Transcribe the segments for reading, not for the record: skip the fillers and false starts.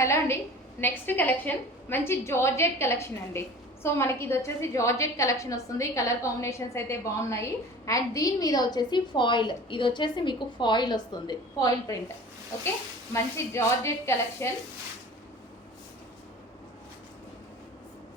Hello అండి. Next collection మంచి georgette collection అండి. సో మనకి ఇది వచ్చేసి జార్జెట్ కలెక్షన్ వస్తుంది. కలర్ కాంబినేషన్స్ అయితే బాగున్నాయి. అండ్ దీని మీద వచ్చేసి ఫాయిల్, ఇది వచ్చేసి మీకు ఫాయిల్ వస్తుంది, ఫాయిల్ ప్రింట్. ఓకే, మంచి జార్జెట్ కలెక్షన్.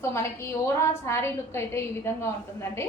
సో మనకి ఓవరాల్ శారీ లుక్ అయితే ఈ విధంగా ఉంటుందండి.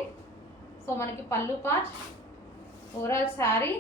సో మనకి పళ్ళు పార్ట్, ఓవరాల్ శారీ.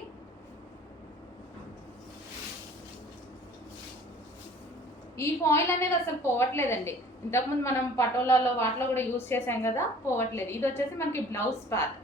ఈ ఫాయిల్ అనేది అసలు పోవట్లేదండి. ఇంతకుముందు మనం పటోలాలో వాటిలో కూడా యూజ్ చేసాం కదా, పోవట్లేదు. ఇది వచ్చేసి మనకి బ్లౌజ్ పార్ట్.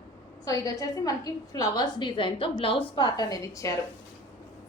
సో ఇది వచ్చేసి మనకి ఫ్లవర్స్ డిజైన్తో బ్లౌజ్ పార్ట్ అనేది ఇచ్చారు.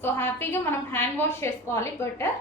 సో హ్యాపీగా మనం హ్యాండ్ వాష్ చేసుకోవాలి బెటర్.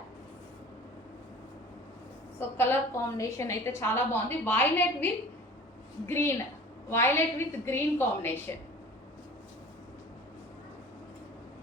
సో కలర్ కాంబినేషన్ అయితే చాలా బాగుంది. Violet with green, violet with green combination.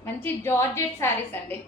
మంచి జార్జెట్ శారీస్ అండి.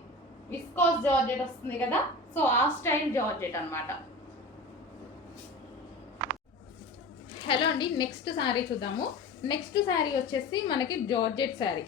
విస్కోస్ జార్జెట్ వస్తుంది కదా, సో ఆ స్టైల్ జార్జెట్ అనమాట. హలో అండి, నెక్స్ట్ శారీ చూద్దాము. నెక్స్ట్ శారీ వచ్చేసి మనకి georgette sari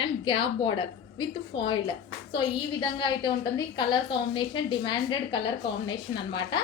and gap border with foil. So ఈ విధంగా అయితే ఉంటుంది. Colour combination demanded colour combination అనమాట.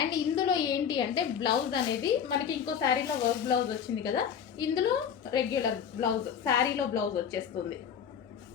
అండ్ ఇందులో ఏంటి అంటే బ్లౌజ్ అనేది మనకి ఇంకో శారీలో వర్క్ బ్లౌజ్ వచ్చింది కదా, ఇందులో రెగ్యులర్ బ్లౌజ్, శారీలో బ్లౌజ్ వచ్చేస్తుంది.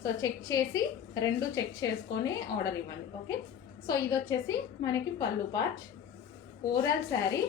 సో చెక్ చేసి రెండు చెక్ చేసుకొని ఆర్డర్ ఇవ్వండి. ఓకే, సో ఇది వచ్చేసి మనకి పళ్ళు part, overall sari.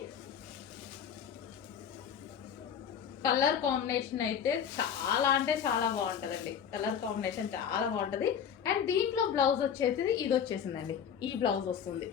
Colour combination అయితే చాలా అంటే చాలా బాగుంటుందండి. కలర్ కాంబినేషన్ చాలా బాగుంటుంది. అండ్ దీంట్లో బ్లౌజ్ వచ్చేసి ఇది వచ్చేసిందండి, ఈ బ్లౌజ్ వస్తుంది.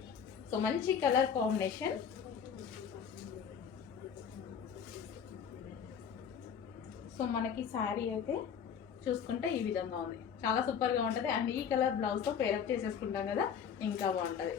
సో మంచి కలర్ కాంబినేషన్. సో మనకి శారీ అయితే చూసుకుంటే ఈ విధంగా ఉంది, చాలా సూపర్గా ఉంటుంది. అండ్ ఈ కలర్ బ్లౌజ్తో పేరప్ చేసేసుకుంటాం కదా, ఇంకా బాగుంటుంది.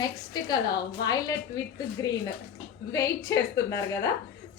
Next colour violet with green. Wait చేస్తున్నారు కదా,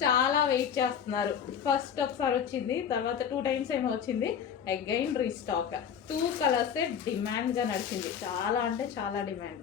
చాలా వెయిట్ చేస్తున్నారు. ఫస్ట్ ఒకసారి వచ్చింది, తర్వాత 2 times ఏమో వచ్చింది, అగైన్ రీస్టాక్. 2 కలర్సే డిమాండ్గా నడిచింది, చాలా అంటే చాలా డిమాండ్.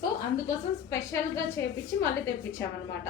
సో అందుకోసం స్పెషల్గా చేపించి మళ్ళీ తెప్పించామన్నమాట.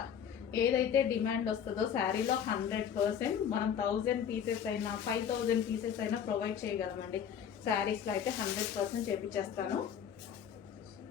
ఏదైతే డిమాండ్ వస్తుందో శారీలో 100% మనం 1000 పీసెస్ అయినా 5000 పీసెస్ అయినా ప్రొవైడ్ చేయగలమండి. శారీస్లో అయితే 100% చేపించేస్తాను.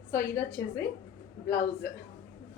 సో ఇది వచ్చేసి బ్లౌజ్.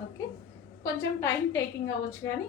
ఓకే, కొంచెం టైం టేకింగ్ అవ్వచ్చు కానీ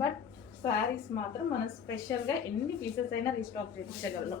బట్ శారీస్ మాత్రం మనం స్పెషల్గా ఎన్ని పీసెస్ అయినా రీస్టాక్ చేయించగలం.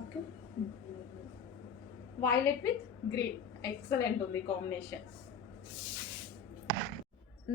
Okay, violet with green excellent ఉంది కాంబినేషన్.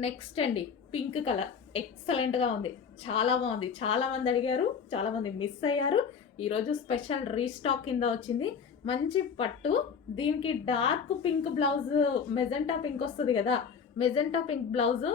నెక్స్ట్ అండి, పింక్ కలర్ ఎక్సలెంట్గా ఉంది, చాలా బాగుంది. చాలా మంది అడిగారు, చాలా మంది మిస్ అయ్యారు. ఈరోజు స్పెషల్ రీస్టాక్ కింద వచ్చింది. మంచి పట్టు, దీనికి dark pink blouse, magenta pink వస్తుంది కదా, మెజెంటా పింక్ బ్లౌజ్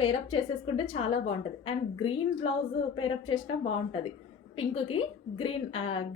పేరప్ చేసేసుకుంటే చాలా బాగుంటుంది. అండ్ గ్రీన్ బ్లౌజ్ పేరప్ చేసినా బాగుంటుంది. పింక్కి గ్రీన్,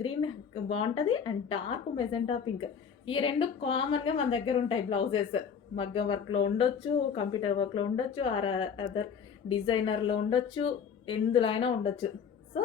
గ్రీన్ బాగుంటుంది. అండ్ డార్క్ మెజెంటా పింక్, ఈ రెండు కామన్గా మన దగ్గర ఉంటాయి బ్లౌజెస్. మగ్గం వర్క్లో ఉండొచ్చు, కంప్యూటర్ వర్క్లో ఉండొచ్చు, అదర్ డిజైనర్లో ఉండొచ్చు, ఎందులో అయినా ఉండొచ్చు. సో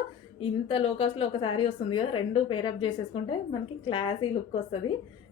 ఇంత లో కాస్ట్లో ఒక శారీ వస్తుంది కదా, రెండు పేరప్ చేసేసుకుంటే మనకి క్లాసీ లుక్ వస్తుంది.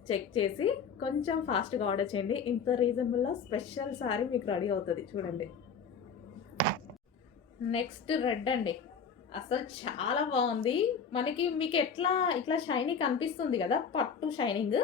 చెక్ చేసి కొంచెం ఫాస్ట్గా ఆర్డర్ చేయండి. ఇంత రీజనబుల్లో స్పెషల్ శారీ మీకు రెడీ అవుతుంది. చూడండి, నెక్స్ట్ రెడ్ అండి. అసలు చాలా బాగుంది. మనకి మీకు ఇట్లా షైనింగ్ కనిపిస్తుంది కదా, పట్టు షైనింగ్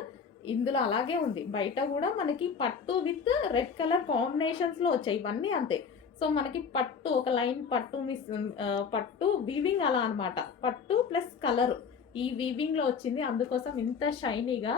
ఇందులో అలాగే ఉంది. బయట కూడా మనకి పట్టు విత్ రెడ్ కలర్ కాంబినేషన్స్లో వచ్చాయి, ఇవన్నీ అంతే. సో మనకి పట్టు ఒక లైన్ పట్టు పట్టు వీవింగ్ అలా అనమాట. పట్టు ప్లస్ కలర్ ఈ వీవింగ్లో వచ్చింది, అందుకోసం ఇంత షైనీగా.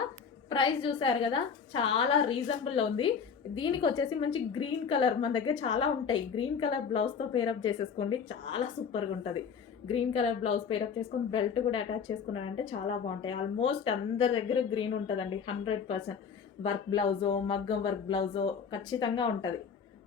ప్రైస్ చూసారు కదా, చాలా రీజనబుల్లో ఉంది. దీనికి వచ్చేసి మంచి గ్రీన్ కలర్, మన దగ్గర చాలా ఉంటాయి. గ్రీన్ కలర్ బ్లౌజ్తో పేరప్ చేసేసుకోండి, చాలా సూపర్గా ఉంటుంది. గ్రీన్ కలర్ బ్లౌజ్ పేరప్ చేసుకొని బెల్ట్ కూడా అటాచ్ చేసుకున్నారంటే చాలా బాగుంటాయి. ఆల్మోస్ట్ అందరి దగ్గర గ్రీన్ ఉంటుందండి, 100%. వర్క్ బ్లౌజో మగ్గం వర్క్ బ్లౌజో ఖచ్చితంగా ఉంటుంది.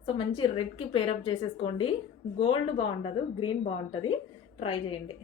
సో మంచి రెడ్కి పేరప్ చేసేసుకోండి. గోల్డ్ బాగుండదు, గ్రీన్ బాగుంటుంది, ట్రై చేయండి.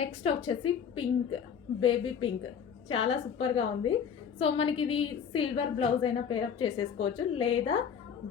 నెక్స్ట్ వచ్చేసి పింక్, బేబీ పింక్, చాలా సూపర్గా ఉంది. సో మనకి ఇది సిల్వర్ బ్లౌజ్ అయినా పేరప్ చేసేసుకోవచ్చు, లేదా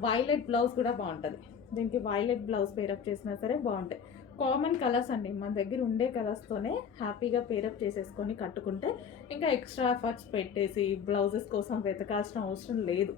వైలెట్ బ్లౌజ్ కూడా బాగుంటుంది. దీనికి వైలెట్ బ్లౌజ్ పేరప్ చేసినా సరే బాగుంటాయి. కామన్ కలర్స్ అండి, మన దగ్గర ఉండే కలర్స్తోనే హ్యాపీగా పేరప్ చేసేసుకొని కట్టుకుంటే ఇంకా ఎక్స్ట్రా ఎఫర్ట్స్ పెట్టేసి బ్లౌజెస్ కోసం వెతకాల్సిన అవసరం లేదు.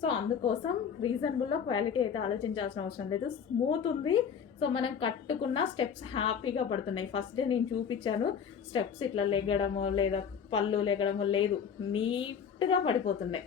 సో అందుకోసం రీజనబుల్లో క్వాలిటీ అయితే ఆలోచించాల్సిన అవసరం లేదు. స్మూత్ ఉంది. సో మనం కట్టుకున్న స్టెప్స్ హ్యాపీగా పడుతున్నాయి. ఫస్ట్ డే నేను చూపించాను, స్టెప్స్ ఇట్లా లెగడము లేదా పళ్ళు లెగడము లేదు, నీట్గా పడిపోతున్నాయి,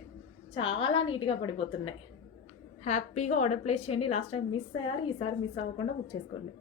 చాలా నీట్గా పడిపోతున్నాయి. హ్యాపీగా ఆర్డర్ ప్లేస్ చేయండి. లాస్ట్ టైం మిస్ అయ్యారు, ఈసారి మిస్ అవ్వకుండా బుక్ చేసుకోండి.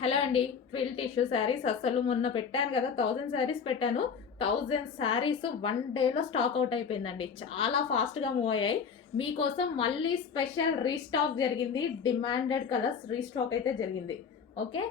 హలో అండి, ట్విల్ టిష్యూ శారీస్ అసలు మొన్న పెట్టాను కదా, 1000 శారీస్ పెట్టాను. 1000 శారీస్ 1 డేలో స్టాక్ అవుట్ అయిపోయిందండి. చాలా ఫాస్ట్గా మూవ్ అయ్యాయి. మీకోసం మళ్ళీ స్పెషల్ రీస్టాక్ జరిగింది. డిమాండెడ్ కలర్స్ రీస్టాక్ అయితే జరిగింది. ఓకే,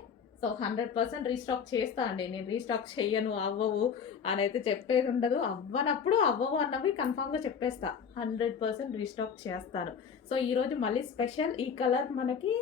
సో 100% రీస్టాక్ చేస్తా అండి. నేను రీస్టాక్ చెయ్యను, అవ్వవు అని అయితే చెప్పేది ఉండదు. అవ్వనప్పుడు అవ్వవు అన్నవి కన్ఫామ్గా చెప్పేస్తా. 100% రీస్టాక్ చేస్తాను. సో ఈరోజు మళ్ళీ స్పెషల్ ఈ కలర్ మనకి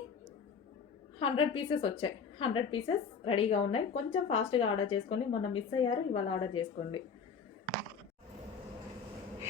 100 పీసెస్ వచ్చాయి. 100 పీసెస్ రెడీగా ఉన్నాయి. కొంచెం ఫాస్ట్గా ఆర్డర్ చేసుకోండి. మొన్న మిస్ అయ్యారు, ఇవాళ ఆర్డర్ చేసుకోండి.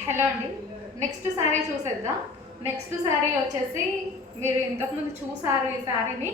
హలో అండి, నెక్స్ట్ శారీ చూసేద్దాం. నెక్స్ట్ శారీ వచ్చేసి మీరు ఇంతకుముందు చూసారు ఈ శారీని.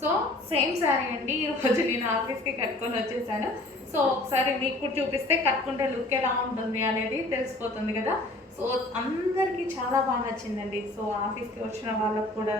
సో సేమ్ శారీ అండి. ఈరోజు నేను ఆఫీస్కి కట్టుకొని వచ్చేసాను. సో ఒకసారి మీకు కూడా చూపిస్తే కట్టుకుంటే లుక్ ఎలా ఉంటుంది అనేది తెలిసిపోతుంది కదా. సో అందరికీ చాలా బాగా నచ్చిందండి. సో ఆఫీస్కి వచ్చిన వాళ్ళకు కూడా,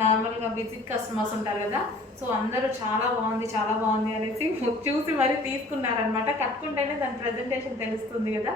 నార్మల్గా విజిట్ కస్టమర్స్ ఉంటారు కదా, సో అందరూ చాలా బాగుంది అనేసి చూసి మరీ తీసుకున్నారనమాట. కట్టుకుంటేనే దాని ప్రజెంటేషన్ తెలుస్తుంది కదా.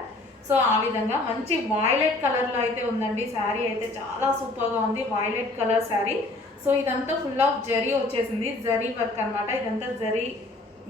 సో ఆ విధంగా మంచి వాయిలెట్ కలర్లో అయితే ఉందండి. శారీ అయితే చాలా సూపర్గా ఉంది. Violet colour sari. సో ఇదంతా ఫుల్ ఆఫ్ జరీ వచ్చేసింది, జరీ వర్క్ అనమాట. ఇదంతా జరీ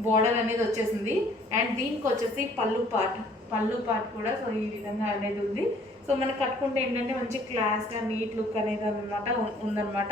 బోర్డర్ అనేది వచ్చేసింది. అండ్ దీనికి వచ్చేసి పళ్ళు పార్ట్ కూడా సో ఈ విధంగా అనేది ఉంది. సో మనకు కట్టుకుంటే ఏంటంటే మంచి క్లాస్గా నీట్ లుక్ అనేది ఉందన్నమాట.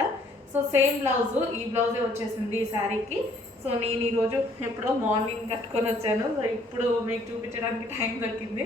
సో సేమ్ బ్లౌజ్, ఈ బ్లౌజే వచ్చేసింది ఈ శారీకి. సో నేను ఈరోజు ఎప్పుడో మార్నింగ్ కట్టుకొని వచ్చాను. సో ఇప్పుడు మీకు చూపించడానికి టైం దొరికింది.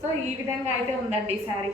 సో ఈ విధంగా అయితే ఉందండి ఈ శారీ.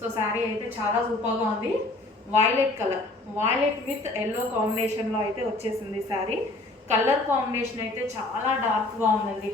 సో శారీ అయితే చాలా సూపర్గా ఉంది. Violet colour, violet with yellow కాంబినేషన్లో అయితే వచ్చేసింది శారీ. కలర్ కాంబినేషన్ అయితే చాలా డార్క్గా ఉందండి.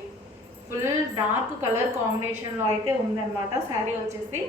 ఫుల్ డార్క్ కలర్ కాంబినేషన్లో అయితే ఉందన్నమాట శారీ వచ్చేసి.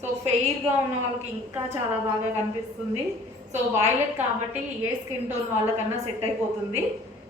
సో ఫెయిర్గా ఉన్న వాళ్ళకి ఇంకా చాలా బాగా కనిపిస్తుంది. సో వాయిలెట్ కాబట్టి ఏ స్కిన్ టోన్ వాళ్ళకన్నా సెట్ అయిపోతుంది.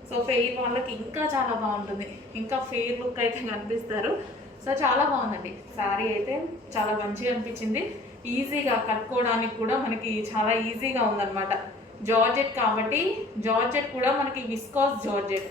సో ఫెయిర్ వాళ్ళకి ఇంకా చాలా బాగుంటుంది, ఇంకా ఫెయిర్ లుక్ అయితే కనిపిస్తారు. సో చాలా బాగుందండి శారీ అయితే, చాలా మంచిగా అనిపించింది. ఈజీగా కట్టుకోవడానికి కూడా మనకి చాలా ఈజీగా ఉందన్నమాట. జార్జెట్ కాబట్టి, జార్జెట్ కూడా మనకి viscous georgette.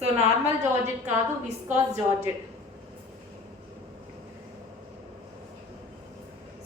So normal georgette కాదు, విస్కాస్ జార్జెట్.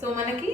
సో మనకి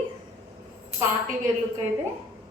పార్టీ వేర్ లుక్ అయితే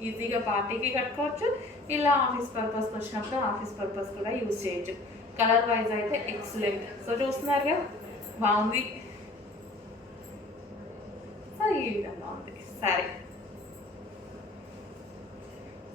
ఈజీగా పార్టీకి కట్టుకోవచ్చు. ఇలా ఆఫీస్ పర్పస్కి వచ్చినప్పుడు ఆఫీస్ పర్పస్ కూడా యూజ్ చేయొచ్చు. కలర్ వైజ్ అయితే ఎక్సలెంట్. సో చూస్తున్నారుగా, బాగుంది. సో ఈ విధంగా ఉంది సరే.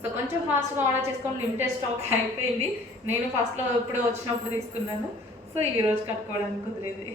సో కొంచెం ఫాస్ట్గా ఆర్డర్ చేసుకొని, లిమిటెడ్ స్టాక్ అయిపోయింది. నేను ఫస్ట్లో ఎప్పుడో వచ్చినప్పుడు తీసుకున్నాను. సో ఈరోజు కట్టుకోవడానికి కుదిరింది.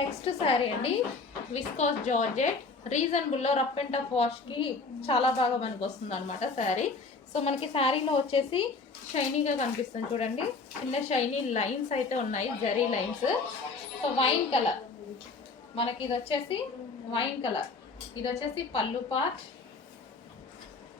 నెక్స్ట్ శారీ అండి, విస్కాస్ జార్జెట్. రీజనబుల్లో రఫ్ అండ్ టఫ్ వాష్కి చాలా బాగా మనకు వస్తుంది అనమాట శారీ. సో మనకి శారీలో వచ్చేసి షైనీగా కనిపిస్తుంది చూడండి. చిన్న షైనీ లైన్స్ అయితే ఉన్నాయి, zari lines. So wine colour మనకి, ఇది వచ్చేసి వైన్ కలర్. ఇది వచ్చేసి pallu part.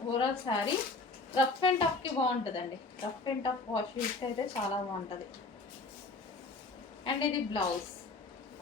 Overall sari rough and టఫ్కి బాగుంటుందండి. రఫ్ అండ్ టఫ్ వాష్ చేస్తే అయితే చాలా బాగుంటుంది. అండ్ ఇది బ్లౌజ్.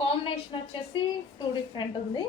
కాంబినేషన్ వచ్చేసి 2 డిఫరెంట్ ఉంది.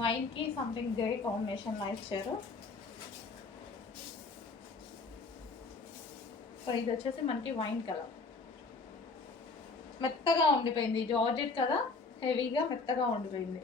వైన్కి సంథింగ్ జరీ కాంబినేషన్లో ఇచ్చారు. సో ఇది వచ్చేసి మనకి వైన్ కలర్. మెత్తగా ఉండిపోయింది, జార్జెట్ కదా, హెవీగా మెత్తగా ఉండిపోయింది.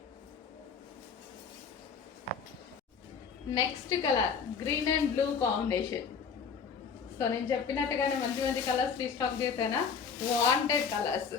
Next colour green and blue combination. So నేను చెప్పినట్టుగానే మంచి కలర్స్ రీస్టాక్ చేశానా. వాంటెడ్ కలర్స్,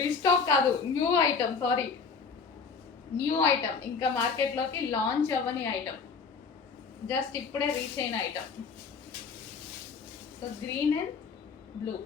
రీస్టాక్ కాదు, new item. Sorry, new item, ఇంకా మార్కెట్లోకి లాంచ్ అవ్వని ఐటమ్, జస్ట్ ఇప్పుడే రీచ్ అయిన ఐటమ్. So green and blue.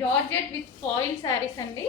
Georgette with foil saris అండి.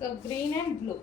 So green and blue.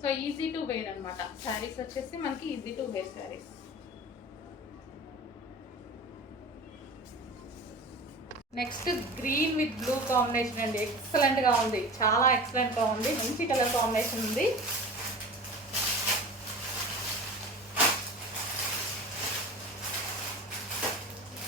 So easy to wear అనమాట శారీస్ వచ్చేసి మనకి, easy to wear saris. Next green with blue combination అండి. ఎక్సలెంట్గా ఉంది, చాలా ఎక్సలెంట్గా ఉంది. మంచి కలర్ కాంబినేషన్ ఉంది.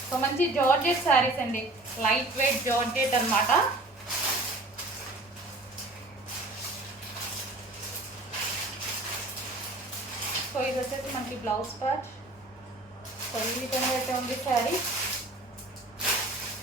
సో మంచి జార్జెట్ శారీస్ అండి, లైట్ వెయిట్ జార్జెట్ అన్నమాట. సో ఇది వచ్చేసి మనకి బ్లౌజ్ పార్ట్. సో ఈ విధంగా అయితే ఉంది శారీ.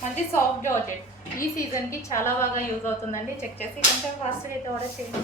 మంచి సాఫ్ట్ జార్జెట్, ఈ సీజన్కి చాలా బాగా యూజ్ అవుతుందండి. చెక్ చేసి కొంచెం ఫాస్ట్గా అయితే ఆర్డర్ చేయండి.